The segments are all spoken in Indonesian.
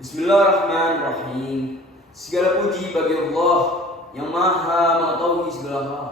Bismillahirrahmanirrahim. Segala puji bagi Allah yang maha mengetahui segala hal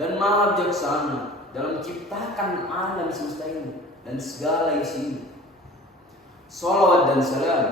dan maha bijaksana dalam menciptakan alam semesta ini dan segala isinya. Salawat dan salam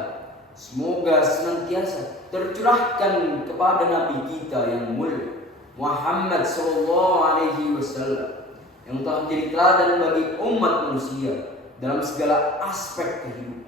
semoga senantiasa tercurahkan kepada Nabi kita yang mulia Muhammad sallallahu alaihi wasallam yang telah menjadi teladan bagi umat manusia dalam segala aspek kehidupan.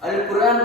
Al-Quran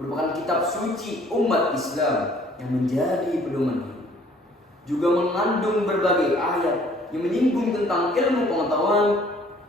merupakan kitab suci umat Islam yang menjadi pedoman hidup. Juga mengandung berbagai ayat yang menyinggung tentang ilmu pengetahuan,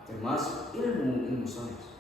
termasuk ilmu sains.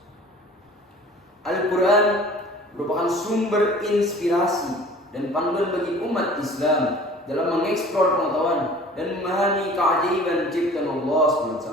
Al-Quran merupakan sumber inspirasi dan panduan bagi umat Islam dalam mengeksplor pengetahuan dan memahami keajaiban ciptaan Allah SWT.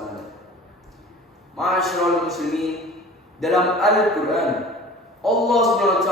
Ma'asyiral muslimin, dalam Al-Quran Allah SWT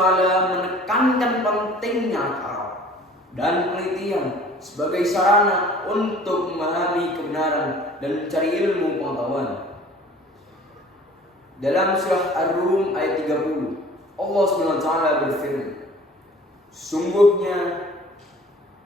menekankan pentingnya akal dan penelitian sebagai sarana untuk memahami kebenaran dan mencari ilmu pengetahuan. Dalam surah Ar-Rum ayat 30, Allah SWT berfirman, sungguhnya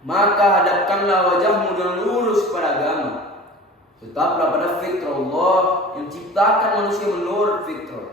maka hadapkanlah wajahmu dengan lurus kepada agama, tetaplah pada fitrah Allah yang ciptakan manusia menurut fitrah.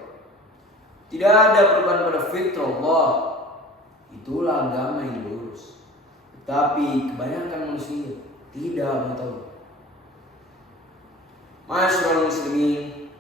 Tidak ada perubahan pada fitrah Allah. Itulah agama yang lurus. Tetapi kebanyakan manusia tidak mengetahui. Masyarul muslimin,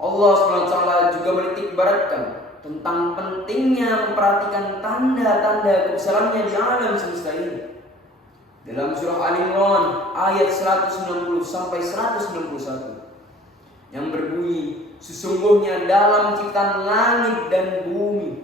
Allah SWT juga menitik beratkan tentang pentingnya memperhatikan tanda-tanda kebesarannya di alam semesta ini. Dalam surah Al-Imran ayat 190 sampai 191 yang berbunyi, sesungguhnya dalam ciptaan langit dan bumi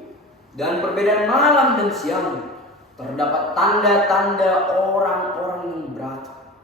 dan perbedaan malam dan siang terdapat tanda-tanda orang-orang yang berakal,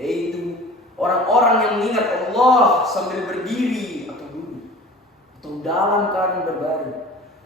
yaitu orang-orang yang mengingat Allah sambil berdiri atau duduk atau dalam keadaan berbaring,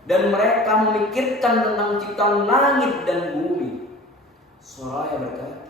dan mereka memikirkan tentang ciptaan langit dan bumi. Suraya berkata,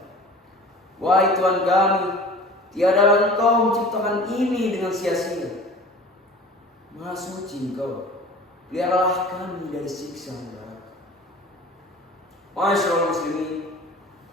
wahai Tuhan kami, tiadalah Engkau menciptakan ini dengan sia-sia. Maha suci Engkau, peliharalah kami dari siksa neraka. Masyaallah muslimin,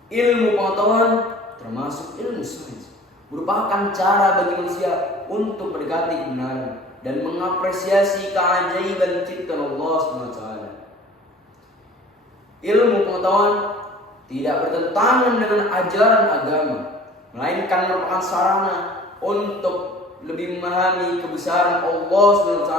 ilmu pengetahuan termasuk ilmu sains merupakan cara bagi manusia untuk mendekati kebenaran dan mengapresiasi keajaiban ciptaan Allah SWT. Ilmu pengetahuan tidak bertentangan dengan ajaran agama, melainkan merupakan sarana untuk lebih memahami kebesaran Allah SWT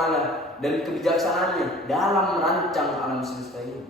dan kebijaksanaannya dalam merancang alam semesta ini.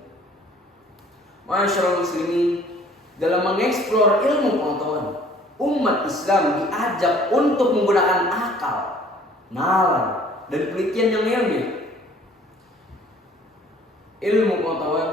Masyaallah muslimin, dalam mengeksplor ilmu pengetahuan, umat Islam diajak untuk menggunakan akal, nalar, dan penelitian yang ilmiah. Ilmu pengetahuan,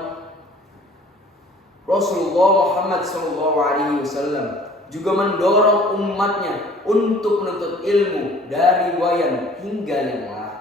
Rasulullah Muhammad SAW juga mendorong umatnya untuk menuntut ilmu dari wayan hingga yang lain.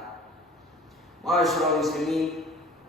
Masyaallah muslimin,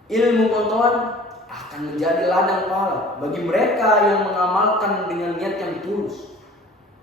ilmu pengetahuan akan menjadi ladang pahala bagi mereka yang mengamalkan dengan niat yang tulus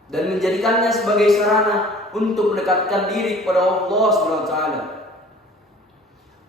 dan menjadikannya sebagai sarana untuk mendekatkan diri kepada Allah SWT.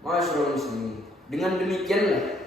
Masyaallah muslimin, dengan demikianlah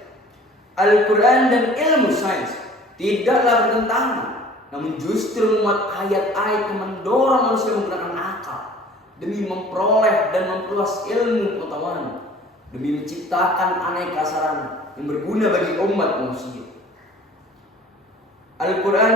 Al-Quran dan ilmu sains tidaklah bertentangan, namun justru memuat ayat-ayat yang mendorong manusia menggunakan akal demi memperoleh dan memperluas ilmu pengetahuan, demi menciptakan aneka sarana yang berguna bagi umat manusia. Al-Quran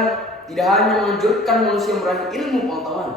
tidak hanya menganjurkan manusia meraih ilmu pengetahuan,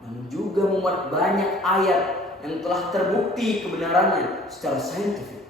namun juga memuat banyak ayat yang telah terbukti kebenarannya secara saintifik.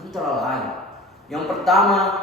Antara lain, yang pertama,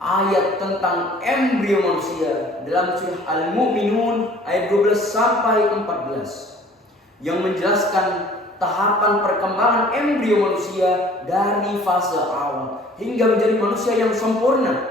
ayat tentang embrio manusia dalam surah Al-Mu'minun ayat 12 sampai 14 yang menjelaskan tahapan perkembangan embrio manusia dari fase awal hingga menjadi manusia yang sempurna.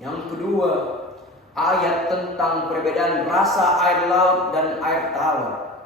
Yang kedua, ayat tentang perbedaan rasa air laut dan air tawar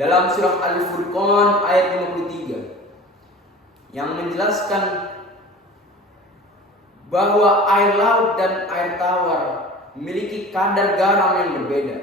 dalam surah Al-Furqan ayat 53 yang menjelaskan bahwa air laut dan air tawar memiliki kadar garam yang berbeda,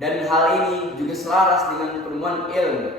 dan hal ini juga selaras dengan penemuan ilmu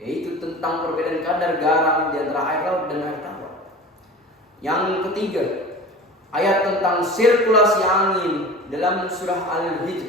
yaitu tentang perbedaan kadar garam di antara air laut dan air tawar. Yang ketiga, ayat tentang sirkulasi angin dalam surah Al-Hijr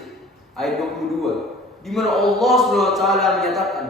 ayat 22, di mana Allah SWT menyatakan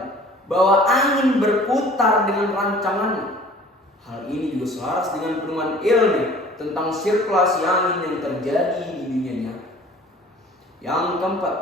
bahwa angin berputar dengan rancangannya. Hal ini juga selaras dengan pedoman ilmu tentang sirkulasi angin yang terjadi di dunia nyata. Yang keempat,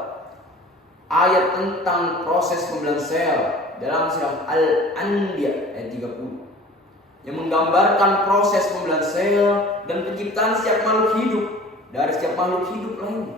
ayat tentang proses pembelahan sel dalam surah Al-Anbiya ayat 30, yang menggambarkan proses pembelahan sel dan penciptaan setiap makhluk hidup dari setiap makhluk hidup lainnya.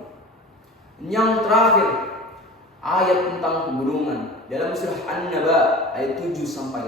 Yang terakhir, ayat tentang pegunungan dalam surah An-Naba ayat 7-8,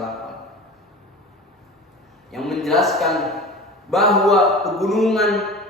yang menjelaskan bahwa pegunungan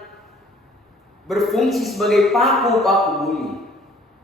berfungsi sebagai paku-paku bumi,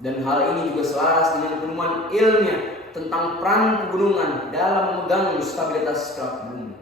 dan hal ini juga selaras dengan penemuan ilmiah tentang peran pegunungan dalam memegang stabilitas kerak bumi.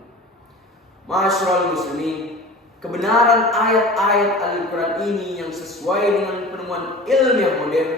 Masyarul muslimin, kebenaran ayat-ayat Al-Quran ini yang sesuai dengan penemuan ilmiah modern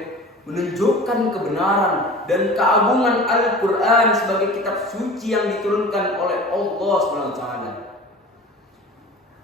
menunjukkan kebenaran dan keagungan Al-Quran sebagai kitab suci yang diturunkan oleh Allah SWT.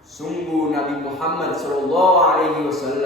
Sungguh Nabi Muhammad SAW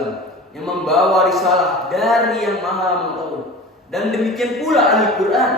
yang membawa risalah dari yang maha mengetahui, dan demikian pula Al-Quran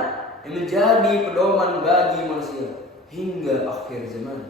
yang menjadi pedoman bagi manusia hingga akhir zaman.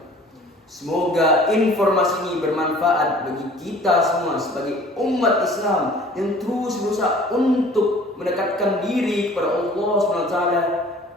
Semoga informasi ini bermanfaat bagi kita semua sebagai umat Islam yang terus berusaha untuk mendekatkan diri kepada Allah SWT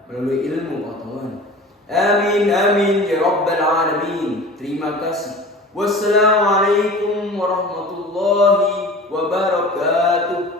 melalui ilmu pengetahuan. Amin amin ya rabbal alamin. Terima kasih. Wassalamualaikum warahmatullahi wabarakatuh.